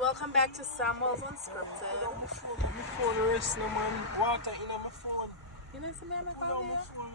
welcome back to Samuel's Unscripted. My phone rest no man. Water in my phone. You know something I'm My phone rest, man.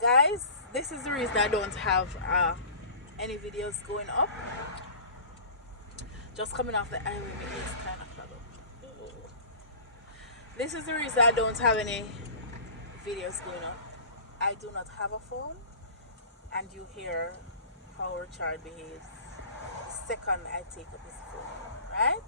Guys, this is the reason I don't have any videos going up. Just coming off the highway makes me kind of trouble. This is the reason I don't have any videos going up. I do not have a phone, and you hear how Richard behaves the second I take up his phone, right?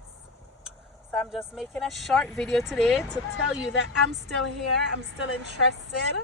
So I'm just making a short video today to tell you that I'm still here, I'm still interested,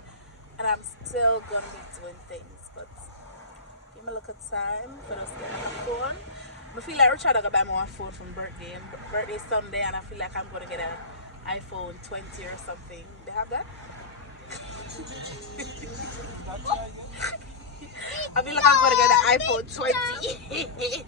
and I'm still gonna be doing things. But give me a look at time for us to get a phone. I feel like Richard got buy me one phone from birthday Sunday, and I feel like I'm gonna get an iPhone 20 or something. They have that? I feel like I'm gonna get an iPhone 20.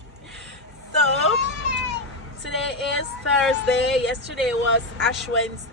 So today is Thursday. Yesterday was Ash Wednesday.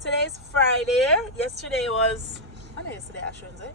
Today is Friday. Yesterday was yesterday Ash Wednesday.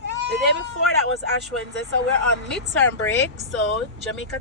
The day before that was Ash Wednesday. So we're on midterm break. So Jamaica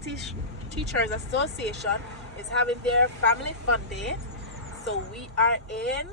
Teachers Association is having their family fun day. So we are in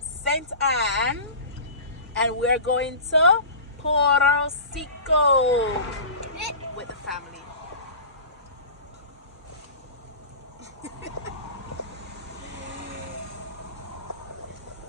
St. Anne and we're going to Puerto Rico with the family.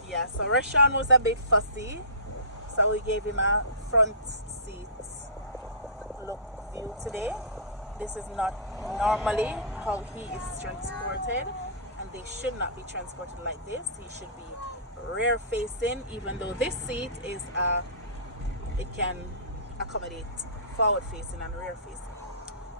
Yeah, so Rashawn was a bit fussy, so we gave him a front seat look view today. This is not normally how he is transported, and they should not be transported like this. He should be rear facing, even though this seat is it can accommodate forward facing and rear facing.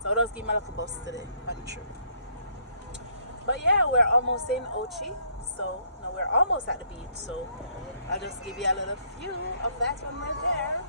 So I'll just give him a little bus today on the trip. But yeah, we're almost in Ochi, so no, we're almost at the beach, so I'll just give you a little view of that when we're there.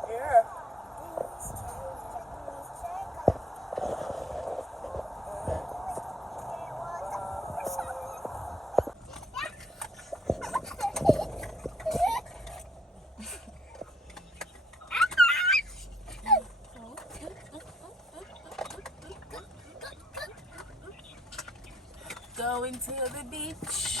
Going to the beach.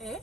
Eh?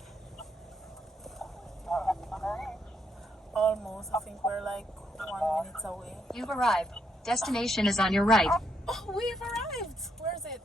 Almost. I think we're like 1 minute away. You've arrived. Destination is on your right. Oh, we've arrived. Where is it?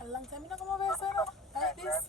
A long time you not come over here, sir? Like this?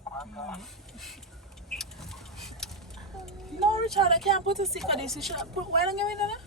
No, Richard, I can't put a stick on this. You should put why don't you in there?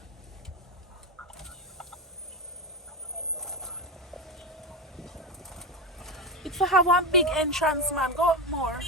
If you have one big entrance, man, go up more.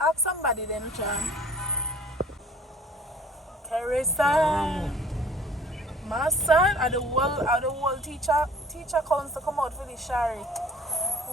Ask somebody then, Richard. Carissa, my son, and the world teacher comes to come out for the shari.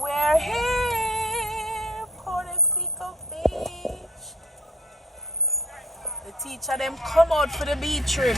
We're here, Puerto Rico Beach. The teacher them come out for the beach trip.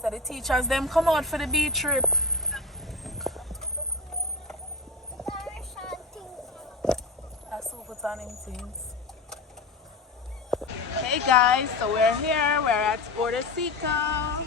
So the teachers them come out for the beach trip. That's super turning things. Hey guys, so we're here. We're at Puerto Rico.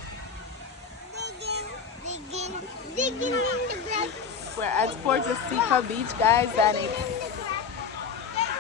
Digging in the blood. We're at Puerto Rico Beach, guys, and it's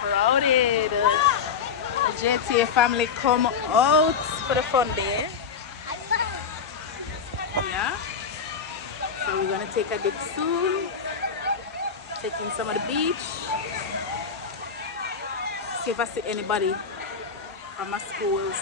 crowded. The JTA family come out for the fun day. Yeah. So we're gonna take a dip soon. Taking some of the beach. See if I see anybody from my schools.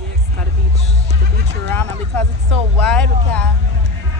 Yes, got the beach around, and because it's so wide, we can't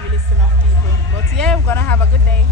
really see enough people. But yeah, we're gonna have a good day.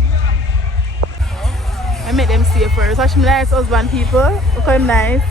I made them see it first. Watch me nice husband people. Look how nice.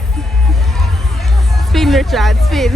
Spin, Richard, spin.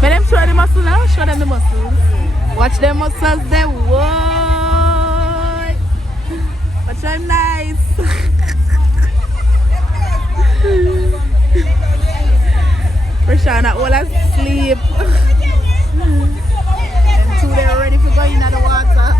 Let them show the muscle now. Show them the muscles. Watch them muscles there. Whoa. Watch them nice. Rashana all asleep. And two they are ready for going in the water.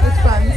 Which ones?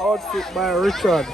Outfit by Richard.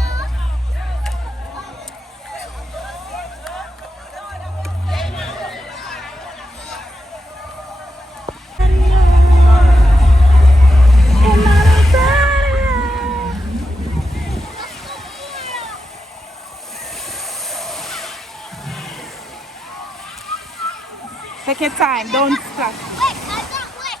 Take your time, don't splash. Wait, I got wet.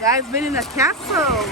Guys, been in a castle.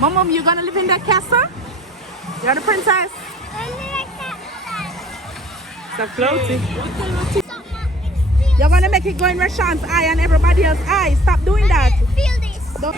Wow. Mom, you gonna live in that castle? You're the princess. Only like that. It's a floaty. Something. You're gonna make it go in Rashawn's eye and everybody else's eye. Stop doing that. Feel this. Don't.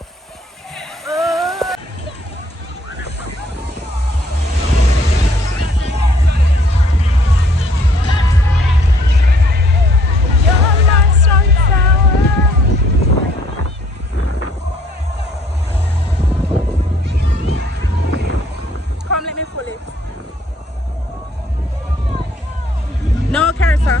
No, Carissa.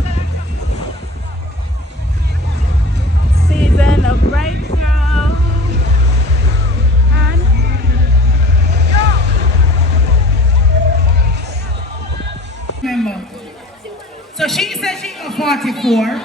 Season of breakthrough. And Remember. So she said she got 44.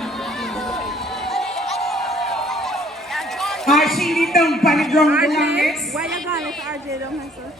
Or she did down on the ground the longest. why you gonna let RJ down, my son?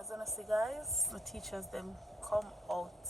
As honestly, guys, the teachers them come out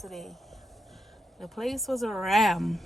today. The place was a ram.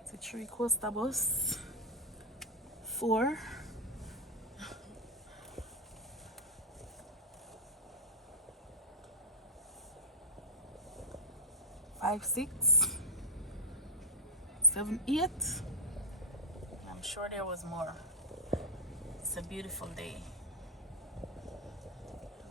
It's a 3 coaster bus. 4. Five, 6, 7, 8. I'm sure there was more. It's a beautiful day.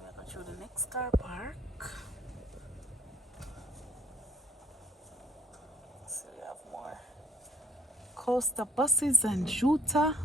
We're going through the next car park. So we have more coaster buses and Juta.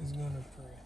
He's gonna pray.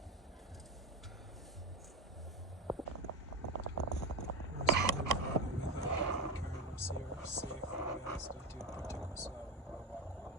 Merciful Father, we thank you for carrying us here safe from whence that you protect us while we go back home.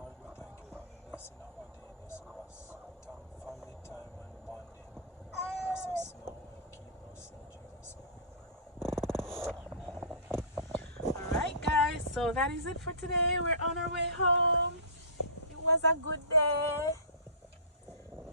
Lord, we thank you for the blessing of our day this loss. We thank family time and bonding. Bless us now and keep us in Jesus' name. Alright guys, so that is it for today. We're on our way home. It was a good day.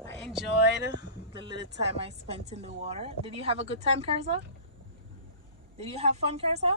I enjoyed the little time I spent in the water. Did you have a good time, Karza? Did you have fun, Karza?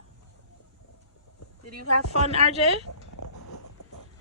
Did you have fun, RJ?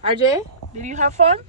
RJ, did you have fun?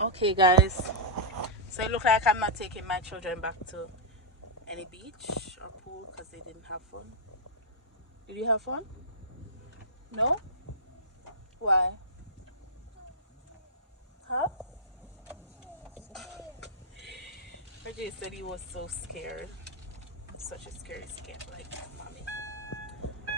Okay guys, So it looks like I'm not taking my children back to any beach or pool because they didn't have fun. Did you have fun? No? Why? Huh? Reggie said he was so scared. Such a scary skip like that, mommy.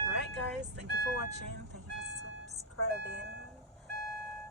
Alright guys, thank you for watching. Thank you for subscribing.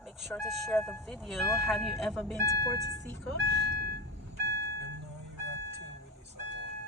Make sure to share the video. Have you ever been to Puerto Rico? Them know you're acting with this amount.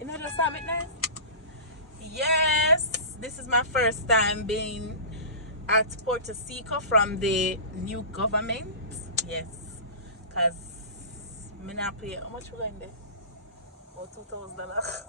You know the summit nice? Yes, this is my first time being at Puerto Rico from the new government. Yes, because I not pay. How much we going there? Oh, $2,000.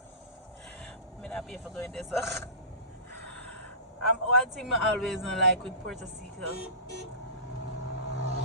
I not pay for going there, so. One thing I always don't like with Puerto Rico,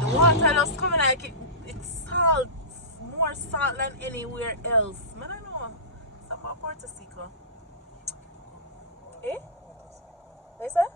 the water just coming like it's salt, more salt than anywhere else. I don't know. Something about Puerto Rico. Eh? What you say?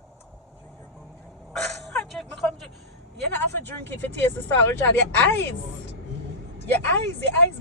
I drink, come drink. You don't have to drink it for taste the salt, Richard. Your eyes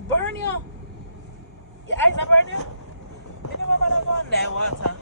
burn you. Your eyes are burn you. You never gonna go on there water.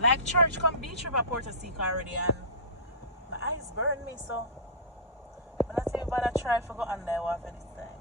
Like church come beach river Puerto Rico already and my eyes burn me, so I'm not even bother try to go on there water this time.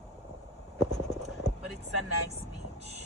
But it's a nice beach.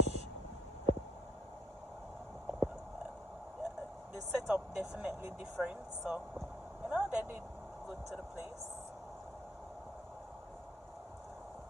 The setup definitely different, so you know they did good to the place.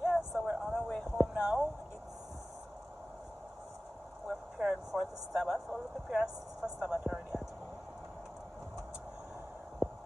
Yeah, so we're on our way home now. We're preparing for the Sabbath. We'll prepare for Sabbath already at home.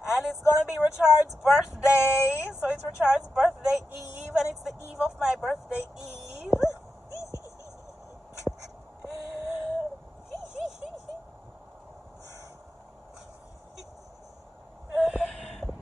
And it's gonna be Richard's birthday. So it's Richard's birthday eve, and it's the eve of my birthday eve.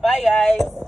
Bye guys.